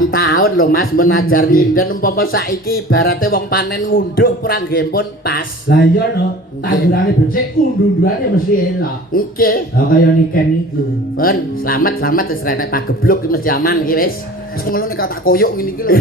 sekawan tahun lho Mas mun ajar nginden umpama saiki ibarate wong panen ngunduh kurang nggih pun pas. Lah iya no, tanggurane becik undu-unduane mesti elok. Nggih. Lah kaya niken iku. Pun, selamat wis renek pagebluk iki mesti aman iki wis. Wis ngono nek tak koyok ngene iki lho.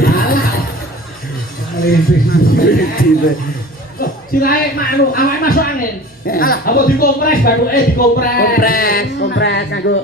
Silae maknu, awake masuk angin. Alah, Apa dikompres bathuke dikompres. Kompres kanggo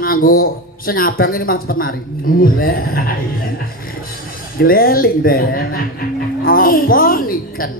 nganggo sing abang ini mang cepet mari. gleling deh. Apa niken?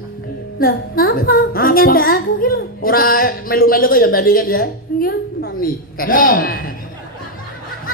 Loh, ngapa? Nyandak aku ki lho. Ora melu-melu kok ya bandingan ya. Nggih. Niken. Yo.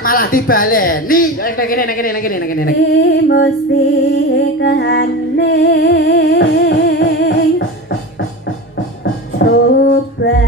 Malah dibaleni. Ya kene. Mesti kehaning coba.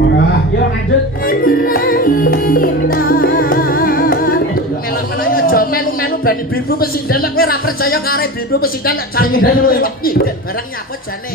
Ora, yo lanjut. Melu-melu aja melu-melu bani bibu pesindan kowe ora percaya karo bibu pesindan nek jan Pesindan lho. nginden barang nyapa jane.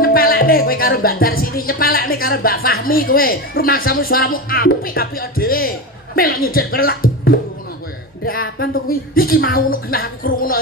Nyepelekne kowe karo Mbak Dar sini, nyepelekne karo Mbak Fahmi kowe. Rumangsamu suaramu apik-apik dhewe. Melok nyinden bareng lak. Ngono kowe. Ndek apaan to kuwi? Iki mau nek genah aku krungono.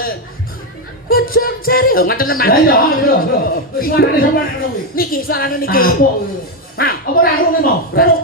Hujan cari. Oh, ngaten Lah Mas. iya, lho. Suarane sapa nek ngono kuwi? Niki suarane niki. Kapok. Ha, Apa ora ngrungu mau? Tolong.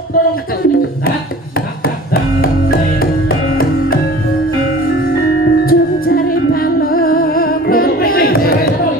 jum cari balong.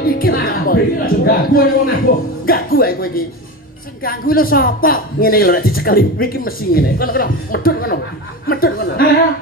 Iki apa? Gagu ae kowe iki. Sing ganggu lho sapa? Ngene iki lho nek dicekeli iki mesti ngene. Kono medhun kono. Medhun kono. Ah.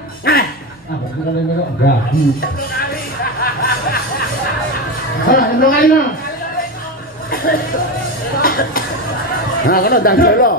Nah, kono ndang jolo.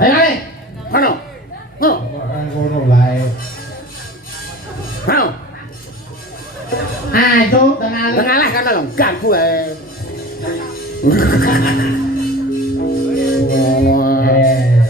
Ayo. Kono. Kono. Ngono lae. Kono. Ayo tengah. Tengalah kono lho, ganggu ae.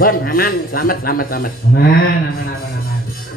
Bon, aman, selamat. Aman.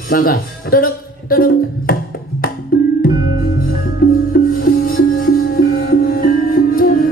Mangga. Duduk.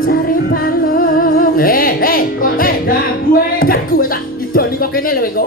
Cari balong. Gagu tak idoni kok kene lho engko.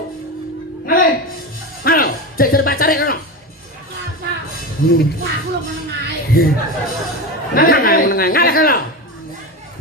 Ngale. Halo, jejer pacare kono. Ngalah kono.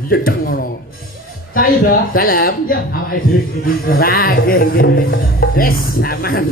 Yedeng ngono. Saya dah. Dalam. Ya, awake dhewe. Nggih. Wis aman.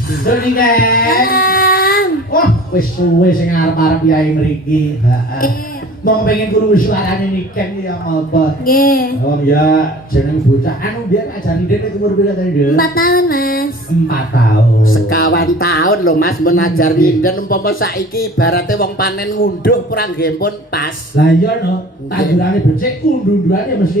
Doni kan. Salam. Wah, wis suwe sing arep-arep yai mriki. Heeh. Mau pengen guru suarane niken ya apa? Nggih. Oh ya, jeneng bocah anu dia ajari dene umur pira tadi, Dek? 4 tahun, Mas. 4 tahun. Sekawan tahun lho Mas mun ajar nginden umpama saiki ibarate wong panen ngunduh kurang nggih pun pas. Lah iya no, tanggurane becik undu-unduane mesti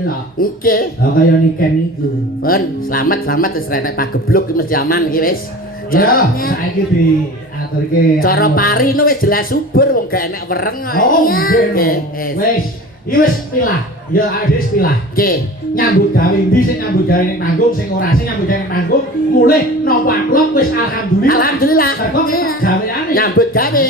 elok. Nggih. Lah kaya niken iku. Pun, selamat wis renek pagebluk iki mesti aman iki wis. Ya, saiki diaturke. Cara pari no wis jelas subur wong gak enek wereng kok. Oh, nggih. Wis, iki wis pilah. Ya awake dhewe pilah. Nggih. Nyambut gawe ndi sing nyambut gawe ning panggung, sing ora sing nyambut gawe ning panggung, mulih nampa amplop wis alhamdulillah. Alhamdulillah. Kok gaweane Nyambut gawe.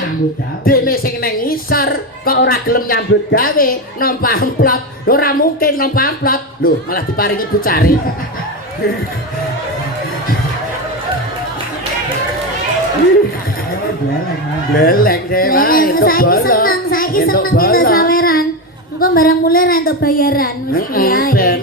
Nyambut gawe. Dene sing nang ngisor kok ora gelem nyambut gawe nampa amplop. Ora mungkin nampa amplop. Lho, malah diparingi bucare. Leleng dewa. Saiki seneng kita saweran. Engko barang mulai ra entuk bayaran wis piye. Ben.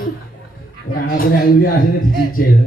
Ora punya uli asline dicicil.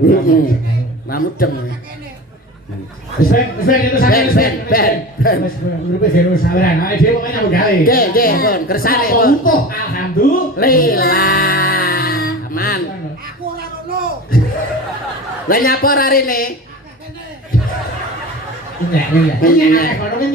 Mamudeng. Wis itu sampe Ben. wis uripe gero saweran. Awake dhewe pokoke nyambut gawe. Nggih, pun kersane pun. Utuh, alhamdulillah. Aman. Aku ora ngono. Lah nyapa ora rene?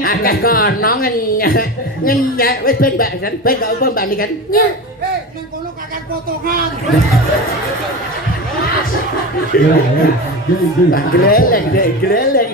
Akeh kono ngenyek wis ben Mbak kan ben gak apa Mbak kan. Nya. Nang kono kakek potongan. Gleleng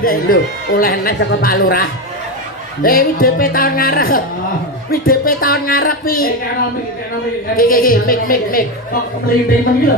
dek lho oleh nek saka Pak Lurah. WDP tahun ngarep. WDP tahun ngarep iki. Iki mik.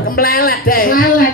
Kemplelet dek.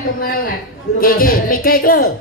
Kemplelet. Iki mik iki lho.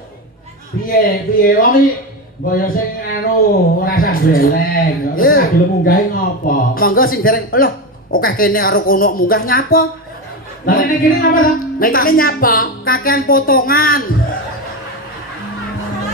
Piye wong iki Boyo sing anu ora sah gleleng. Ora gelem munggahi ngopo? Monggo sing dereng. Lho, akeh kene karo kono munggah nyapa? Lah nek kene apa ta? Nek kene nyapa? Kakean potongan.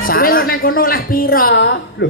Kowe lho nang kono oleh pira? Lho,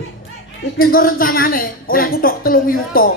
iki kok rencanane oleh kutok 3 yuta.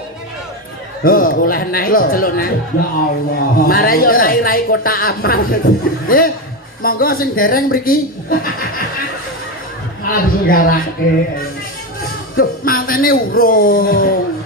Oleh naik celuk nang. Ya Allah. Marah yo rai-rai kota aman. Monggo sing dereng mriki. Malah disegarake. Loh, mantene urung.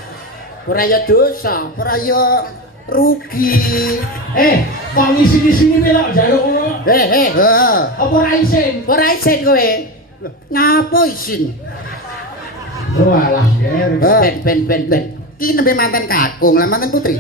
Ora yo dosa. Ora ya rugi. Kok ngisi-sini melok njaluk ngono? Heeh. Apa ora isin? Ora isin kowe. Ngapa isin? Oh alah, ya. Ben. Ki nembe manten kakung, lah manten putri.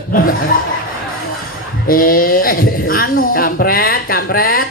Anu, kampret.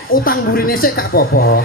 utang burine sik gak apa-apa.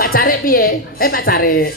Pak Cari piye? Pak Cari.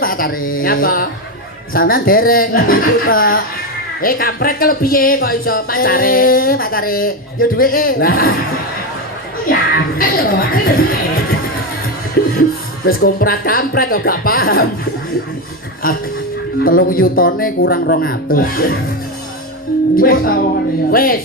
Pak Cari. Ngapa? Sampeyan dereng iku, Pak. Kampret kalau piye kok iso Pak Cari? Pak Cari. Yo duweke. Lah. Ya, Wis kampret kok gak paham. 3 yutane kurang 200. wis ta wongane ya. Wis.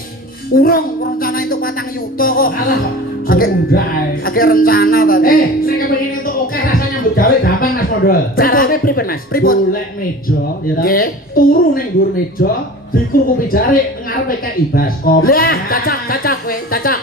Urung rencana itu 4 yuta kok. Alah kok. Oke. Udah. Akeh rencana tadi. Nek kepengin entuk oke rasanya nyambut gawe gampang Mas Mondol. Carane pripun Mas? Golek meja, ya ta. Nggih. Turu ning dhuwur meja, dikukupi jarik ngarepe kei baskom. Lah, cocok kowe, cocok.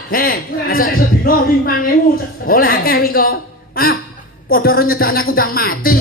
Masuk sedina 5.000. Oleh akeh wingko. Padha ro nyedakne aku ndang mati.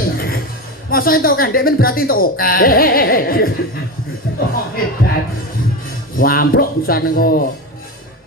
Masa entuk kendek men berarti entuk oke. Oh, edan. Wampluk bisa nengko.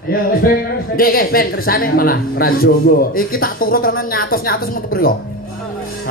Ayo wis ben. Nggih, ben kersane malah ra jowo. Iki tak turut ana nyatus-nyatus metu priyo.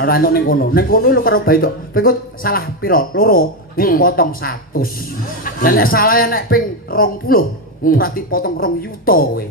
Ora entuk ning kono. Ning kono lho karo bae tok. Pengko salah pira? Loro dipotong 100. Lah nek salah nek ping 20 berarti potong 2 yuta kowe.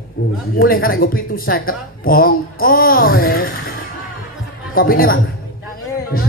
Mulih karek nggo 750 bongko kowe. Kopine, Pak.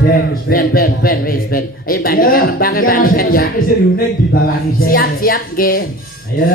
Ben wis ben. Bandingkan ya. Wis diuning dibawani sik. Siap nggih. Ayo,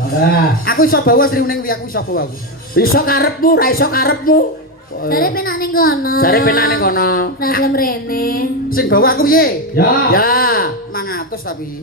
monggo. Aku iso bawa sriuning wi aku iso bawa aku. Iso karepmu, ra iso karepmu. Jare penak ning kono. Jare penak ning kono. Ra gelem rene. Sing bawa aku piye? Ya. 500 tapi.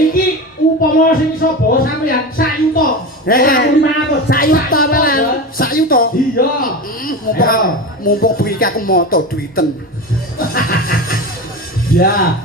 Iki upama sing iso bawa sampean 1 yuta. 500. 1 yuta malah. 1 yuta. Iya. Mumpung bengi aku moto duiten. Ya.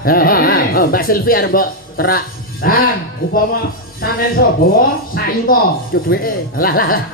Mbak Silvi arep mbok terak. Dan upama sampean iso bawa 1 yuta. Yo duweke. Lah.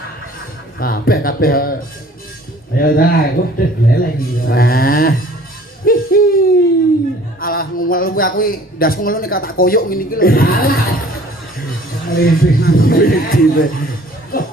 Kabeh. Ayo dah, gue udah leleh gitu. Wah. Alah ngelu aku ndasku ngelu nek tak koyok ngene iki lho.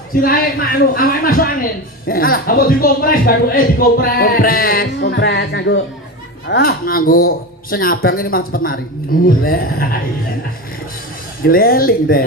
Silae maknu, awake masuk angin. Alah, Apa dikompres bathuke dikompres. Kompres kanggo. Nganggo sing abang ini mang cepet mari. Geleling deh.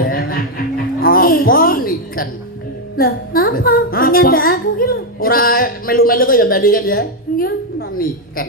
Apa niken? Loh, napa? Nyandak aku ki lho. Ora melu-melu kok ya bandingan ya. Nggih. Niken.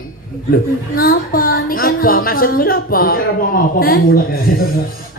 Lho, Napa? Niki apa maksudmu apa? Kira apa mulek ya.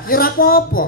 Ya ora apa-apa.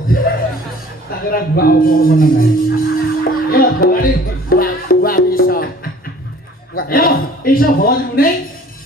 Tak kira gua apa meneng ae. Yo, bawani. Wa iso. Yo, iso bawa kuning.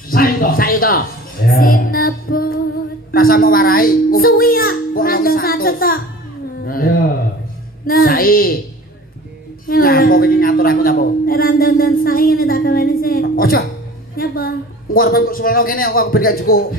Sayu to. sinebut. Rasa mau warai. Suwi ya, Mbok randang nangis satu tok. Yo. Nah, Sai. Ya, apa iki ngatur aku ta, Po? randang dan sai ini tak kawani sih. Ojo. Nyapa? Ngor kok suara kene aku ben gak cukup.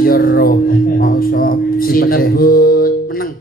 Ya roh. Masa Sinebut. meneng.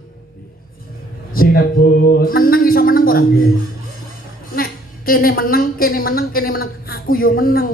Sinebut. Meneng iso meneng ora? Nek kene meneng, aku yo meneng.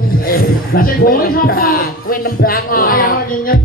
Lah sing boleh sapa? Kowe nembang. Ayo nyenyet.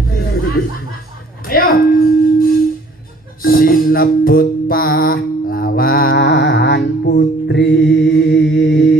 Ayo. Sinebut pahlawan putri.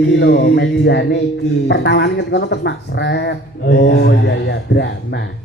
Iki lho mediane iki. Pertawaan ngerti kono terus mak sret. Oh iya drama.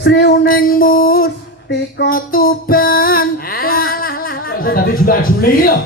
Sriuning mustika tuban. Lah. Tadi juga Juli lho.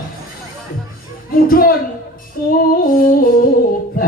Mudun. Tuban.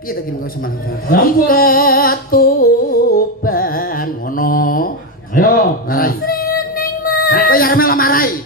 Piye ta ki mengko semangat. Lampu. Ketuban ngono. Ayo. Marai. Kok ya melo marai.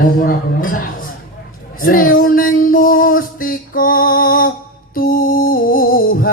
Ora kono. Sriuning mustika Tuhan.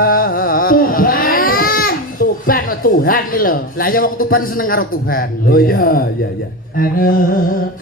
Tuban Tuhan iki lho. Lah ya wong Tuban seneng karo Tuhan. Oh iya.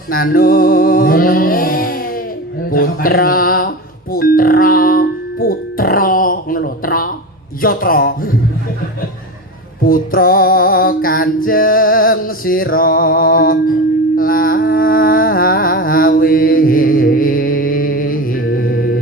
Nanu. Putra ngono lho, tra. Ya tra. Putra Kanjeng Sira lawe.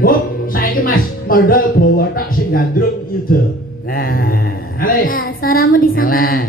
Hop, saiki Mas modal bawa tok sing gandrung yuda. Nah. Ale. Nah, suaramu di sana.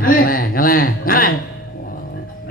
Ngalah.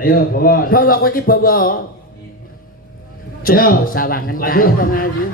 Ayo bawa. Bawa kowe iki bawa. Yo, Sawangan kae Waduh. wong ayu.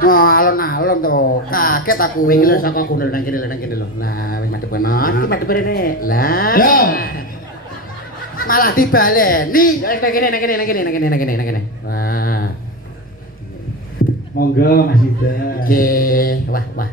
Wah, alon-alon to. Kaget aku. Kowe iki lho saka kono nang kene lho. Lah, wis madhep kono. Iki madhep rene. Lah. Yo. Malah dibaleni. Ya nang kene. Wah. Monggo Mas Ida. Nggih. Wah.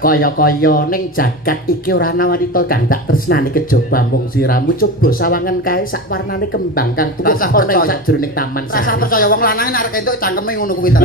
Kaya-kaya ning jagat iki ora ana wanita kang tak tresnani kejaba mung siramu. Coba sawangan kae sak warnane kembang kang tuwa Rasa ana ing percaya. sajroning taman. Rasa percaya wong lanang nek arek entuk cangkeme ngono kuwi ta.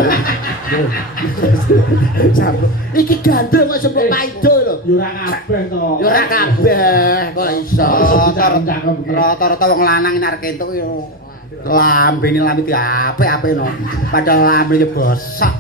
Sampun. Iki gandeng kok sempuk paido lho. Yo ora kabeh to. Ya ora kabeh kok iso. Rata-rata wong lanang nek arek entuk yo lambene lambe apik-apik no. Padahal lambene bosok.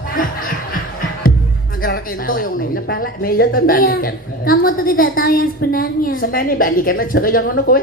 Angger arek entuk yo ngene. Nepelek ya to Mbak Iya, Niken. kamu tuh tidak tahu yang sebenarnya. Semene Mbak Niken aja kaya ngono kowe.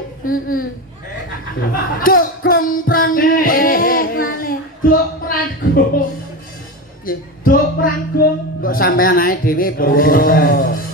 Duk komprang. Wale. Duk pranggung. Nggih. Duk pranggung. Kok sampean ae dhewe, Bro.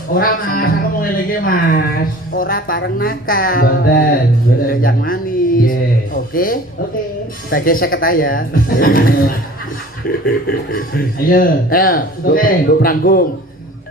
Ora Mas, aku mau ngelingi Mas. Ora bareng nakal. Boten. Yang manis. Nggih. Oke. Oke. Bagi 50 ya. Ayo. Oke, nduk pranggung.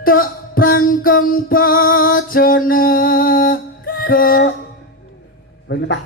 Tuk prangkong bojone ke. Ini Pak.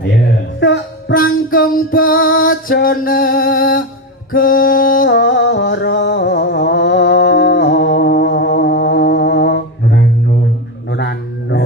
Ayo. Tuk prangkong bojone goro. Nunano.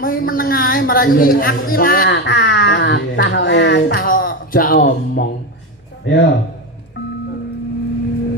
Meneng ae marang iki aku latah. Latah kok. Jak omong. Ayo.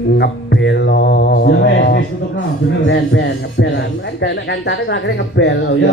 Ngebelo. Ya wis tutupno, bener. Ben ngebel. Kan gak enak kancane kok akhire ngebel. Ya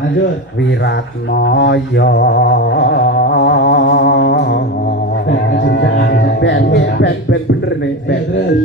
lanjut. Wiratmaya. Ben bener nih. Ayo Ben. terus.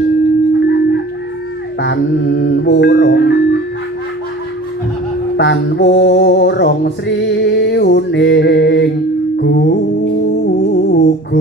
Tan wurung sriuning gugur.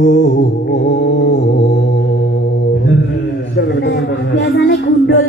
Biasanya gundul.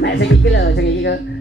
Nek sing iki lho,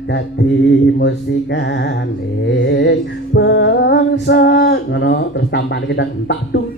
dadi musikaning bangsa ngono terus tampane kita entak tung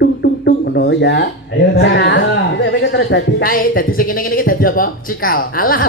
ngono ya. Ayo Nah, itu terus dadi kae, dadi sing ngene iki dadi apa? Cikal. Alah,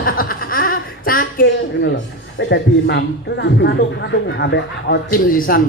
cakil ngono lho. Kowe dadi imam, terus ngatung Ambek ocim sisan.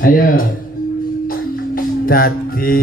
Ayo. Dadi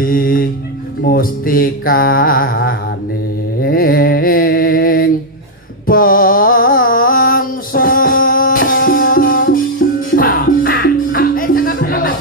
mustikaning bangsa.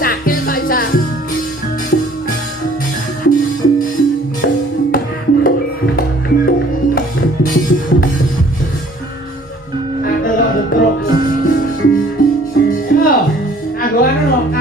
Cakil kok iso.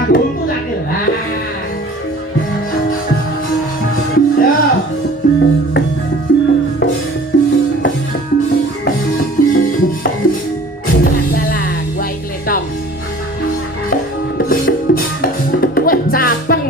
Aku tuh sakit. Ya. Salah, gua iki letong. Wah, capeng.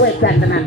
Wah, tenan.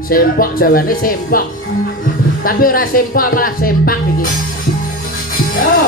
Sempok jawane sempok. Tapi ora sempok malah sempak iki. Yo.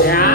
Ya.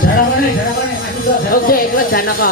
Jarang mana, masuk ke. Oke, kuwi janaka.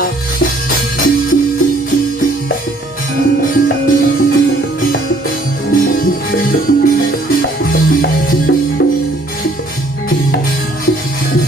Kuwi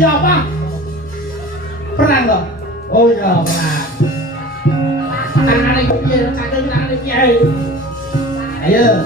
apa? Perang to? Oh iya, perang. Tangane piye? Tangane piye? Ayo.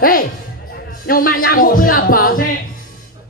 Hei, nyumak nyamuk kuwi apa?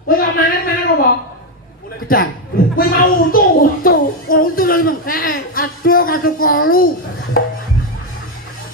Kowe kok mangan apa? Gedang. Kowe mau untu. Untu lho, Bang. Heeh. Aduh, kadung kolu.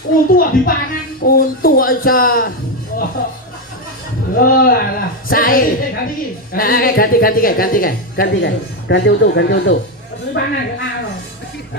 Untu kok dipangan. Untu kok iso. Oh lah. Sae. Ganti untu. Dipangan karo.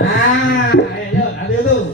Ayo ganti untu.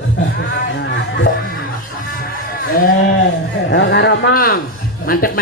Ayo karo mong. Mandek.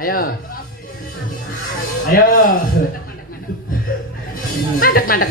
Ayo. Mandek. Mandek.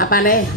Apa nih?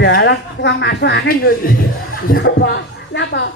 Dalah tukang masuk angin lho. Napa?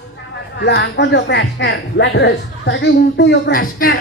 Lah engko yo presker. Lah terus Saiki untu yo presker.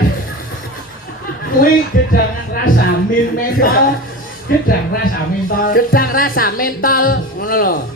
Kuwi gedangan rasa mentol. Gedang rasa mentol. ngono lho.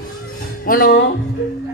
Ngono.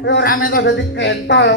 Kowe ora mentol dadi kentol.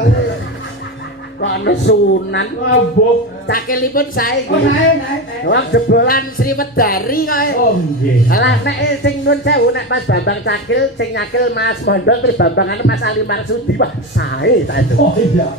Kok nesunan. Wabuk. Cakilipun sae. Oh, sae. Wong jebolan Sriwedari koe. Oh, nggih. Alah nek sing nun sewu nek Mas Bambang Cakil sing nyakil Mas Mondong terus Bambangane Mas Ali Marsudi wah sae ta itu. Oh iya.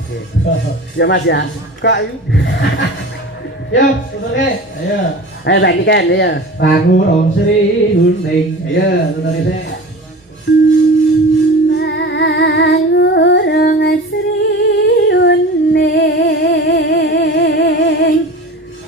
Ya Mas ya. Kak iki. Yo, tutuke. Ayo. Ayo bagi kan ya. Bangun Om Sri Gunting. Ayo, tutuke sik. Mangurung Sri Uning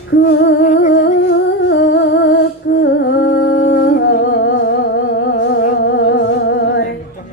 kukur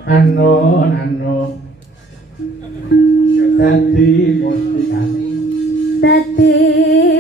Anu dadi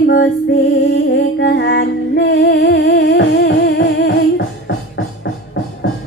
mustikane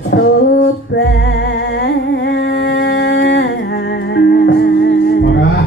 coba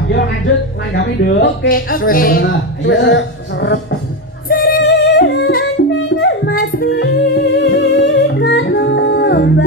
Yo lanjut, langgami dulu. Oke. Ayo. Sering masih kanoban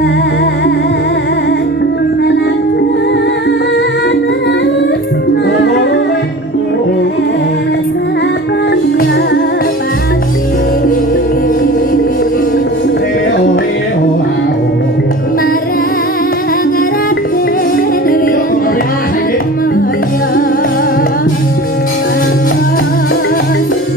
alakan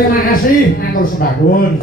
Terima kasih ngatur sebangun.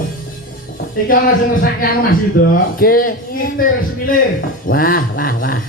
Iki ana sing ngersake anu Mas Yudo. Nggih. Kitir semilir. Wah, wah, wah.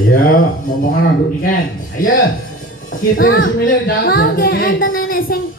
Ayo, ngomongan nduk ikan. Ayo. Kitir semilir jalan. Mau nggih enten nenek sing